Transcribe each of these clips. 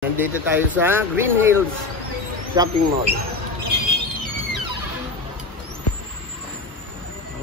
Nandito tayo sa Green Hills Shopping Mall.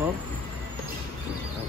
Oh.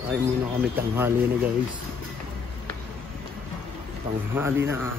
Ay muna kami tanghali na guys. Tanghali na.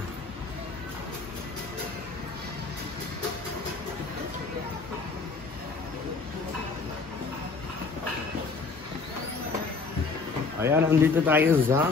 Ayan, nandito tayo sa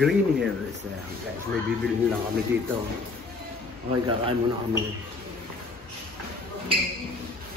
Green Hills. Guys, may bibilhin lang kami dito. Okay, kakain muna kami.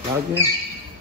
Bakit niya?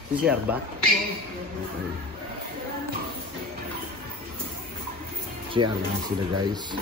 CCR ba? Okay. CCR lang sila guys.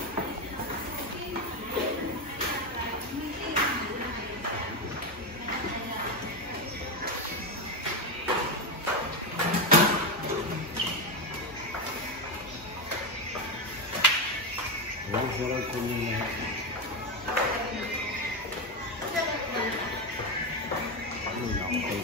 Sarap ko niya.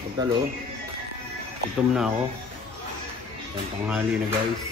Pagkalo, gutom na ako. Ang tanghali na guys.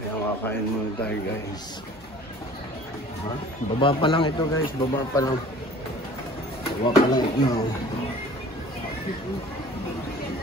Ayan, kakain muna tayo guys. Ha? Baba pa lang ito guys, baba pa lang. Baba pa lang ito.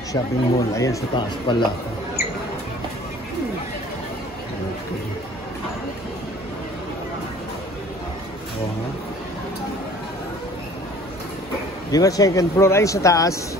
Shopping mall, ayan sa taas pala. Okay. Oh. Di ba second floor ay sa taas?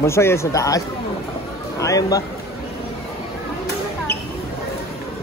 Bunso yan sa taas? Ayan ba?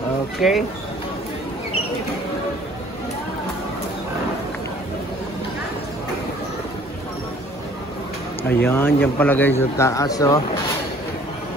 Okay. Ayan, dyan pala guys sa taas oh.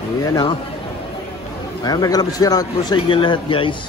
Ayan oh. Ayan, may kalabas-sirat po sa inyo lahat guys.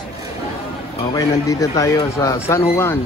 Okay, nandito tayo sa San Juan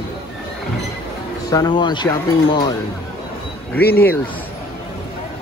Shopping Mall, Green Hills.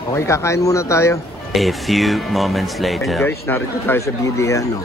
Okay, kakain muna tayo. A few moments later. And guys, narito tayo sa bilihan no.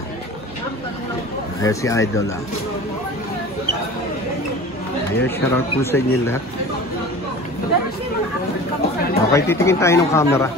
Ayan si Idol ah. Ayan, shoutout po sa inyo lahat. Okay, titingin tayo ng camera.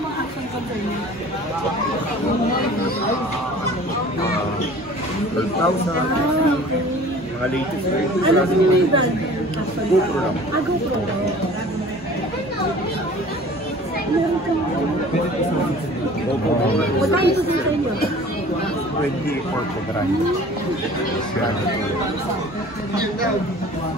Mga latest na ito. GoPro lang. GoPro. What time is it sa inyo? 24 po grande.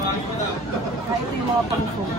Ito yung mga pang-phone.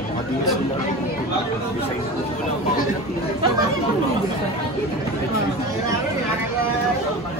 Mga DS sila. Design ko.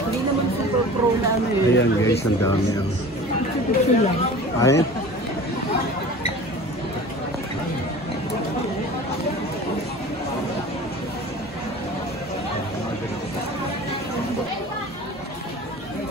Hindi naman super pro na ano yun. Ayan guys, ang dami. Picture lang. Ayan.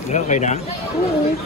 Okay na? Oo.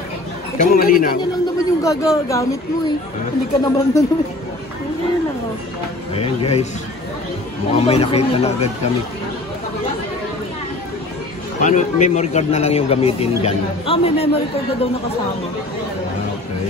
Kamu malinaw? Kanya lang naman yung gagagamit mo eh. Hindi ka naman naman. Hindi lang oh. Ayan guys. Mukhang may nakita na agad kami. Paano, memory card na lang yung gamitin dyan? Ah, may memory card na daw nakasama. Okay.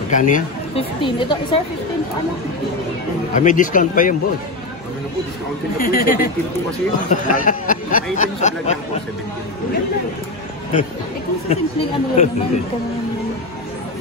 Magkano yan? 15. Ito, sir, 15 pa ano? Ay, may discount pa yung boss. Ano na po, discounted na po yung 17 po kasi yun. Nakita nyo sa vlog niya po, 17 po. Eh kung sa simpleng ano lang naman, ikaw naman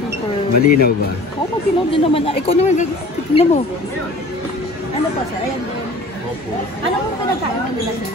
super... Malinaw ba? Oo, matinaw din naman. Ikaw naman, tignan mo. Ano pa sir? Ayan. Opo. Ano mo pinagkainan nila sir?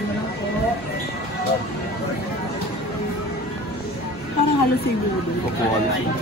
Parang halos siguro doon. Opo, halos yun.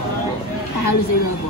Halos siguro po.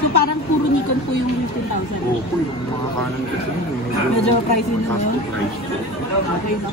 So parang puro Nikon po yung 15,000. Opo, yung mga kanan kasi yun. Medyo pricey na Fast yun. to price. Okay no?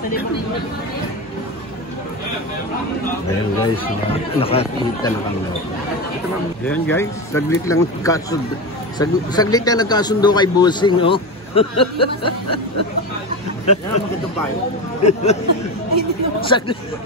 Pwede po rin. Ayan guys, nakakita na kami. Ayan guys, saglit lang nagkasundo. Saglit lang nagkasundo kay Bossing, oh. Yan, magandang bayo.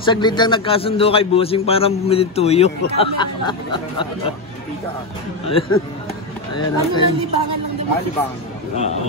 Saglit lang nagkasundo kay Bossing para bumili tuyo. Ayan Ano natin. lang, libangan lang naman. Libangan mo.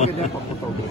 Maganda pa po ito.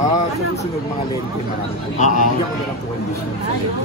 Sa susunod mga lente marami po. Bigyan ko na lang po ang discount sa lente.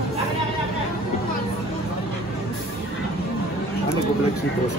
Nag-vlog si Boss.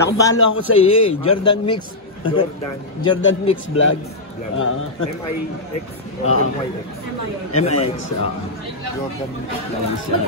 Nakapalo ako sa iyo eh. Jordan Mix. Jordan Mix Vlog. MIX or MYX? MIX. Jordan Mix Vlog.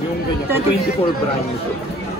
Yung ganyan, 24 brand new po.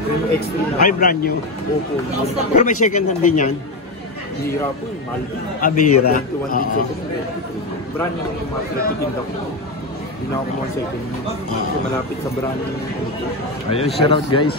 Yung Extreme na. Ay, brand new. Opo. Pero may second hand din yan. Bihira po yung Maldi. Bihira. 21 din second hand. Brand new yung mga titinda ko. Hindi na ako kumuha second hand. Kasi malapit sa brand new. Ayun, shout out guys.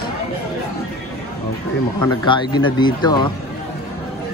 Okay, mukhang nagkaigi na dito.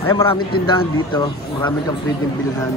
Ay, maraming tindahan dito. Maraming kang pwedeng bilhan.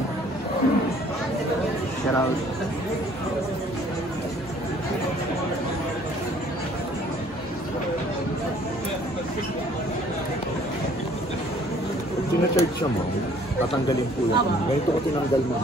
Shout out. Pag tinacharge siya mo, tatanggalin po yan. Ganito ko tinanggal mo.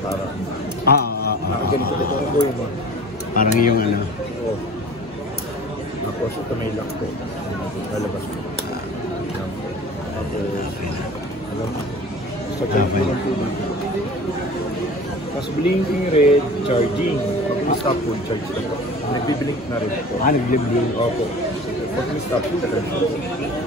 Para nakaganito ko po yun. Parang yung ano. Oo. Tapos ito may lock po. Lalabas po. Tapos, alam mo, sa charge po lang po dito. Tapos blinking red, charging. Pag stop po, charge na po. Nagbiblink na rin po. Nagblink. Opo. Pag stop po, charge po.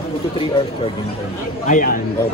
2 to 3 hours charging time. Ayan. Opo.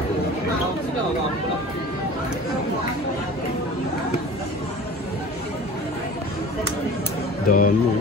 Dami.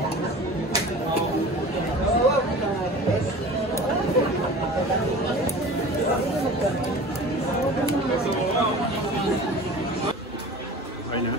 Okay na.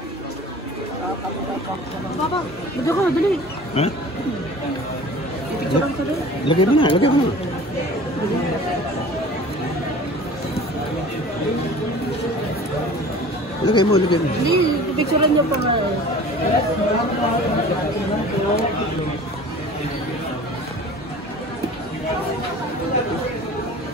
Papa, video ko, dali. Ha? Picture lang tuloy. Lagay mo na, lagay mo na. Lagay mo, lagay mo. Hindi, picturean niyo pa nga.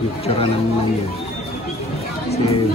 Picture na naman yun. Kasi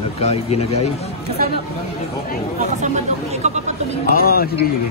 nagkaigi na guys. Kasama. Oo. Kasama daw. Ikaw papatubing mo. Sige, sige.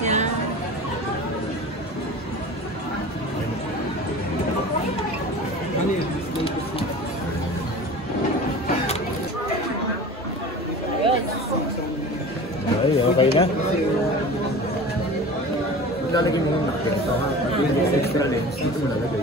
Yan. Ay, okay na. Maglalagay mo ng nakit. Yung extra lens, dito mo nalagay.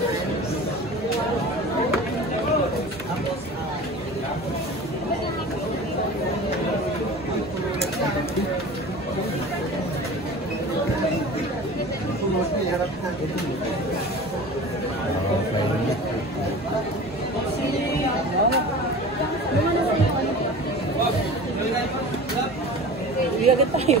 Biyagat tayo.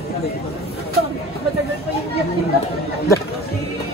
Matagal pa yung biyahe natin.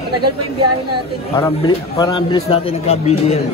Matagal pa yung biyahe natin. Parang ang bilis natin nagkabili yan.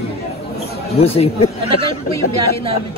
Busing. Matagal pa yung biyahe namin.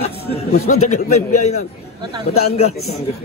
Mas matagal pa yung biyahe namin. Batangas.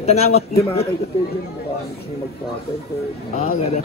Tanawan. Hindi mga kaitatid yun. Magpapel. Gano'n.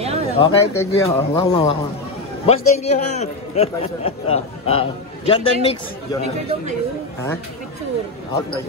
Ayan. Okay, thank you. Wako. Boss, thank you ha. Jordan Mix. Picture daw kayo. Ha? Picture. Okay.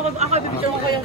Ako picture ko kayo.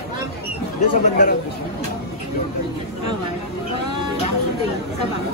Doon sa bandara. Okay. Sabang.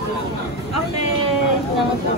Okay. Salamat po.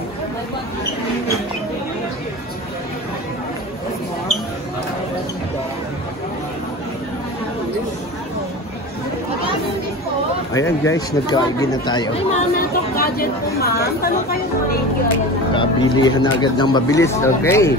Ayan guys, nagkaigi na tayo. Ay, ma'am, ito gadget po, ma'am. Tanong kayo. Thank you. Kabilihan na agad ng mabilis. Okay.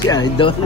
Si Idol.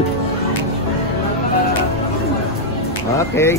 Okay.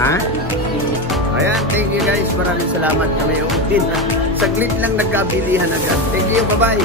Ha? Ayan, thank you guys. Maraming salamat kami. Saglit lang nagkabilihan agad. Thank you, bye-bye.